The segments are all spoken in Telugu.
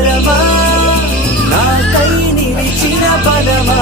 వరమా నాకై నిలిచిన బలమా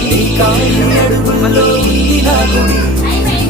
నీ కాలి అడుగుల్లో ఉంది నా గుడి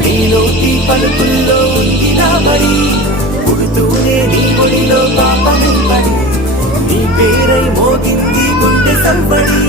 నీ నోటి పలుకుల్లో ఉంది నా బడి పుడుతూనే నీ ఒడిలో పాపను పడి నీ పేరై మోగింది గుండె సంబడి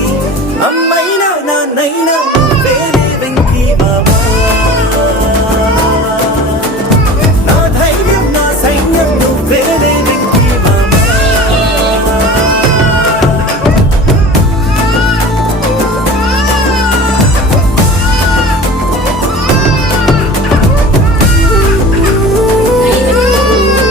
అమ్మైనా నాన్నైనా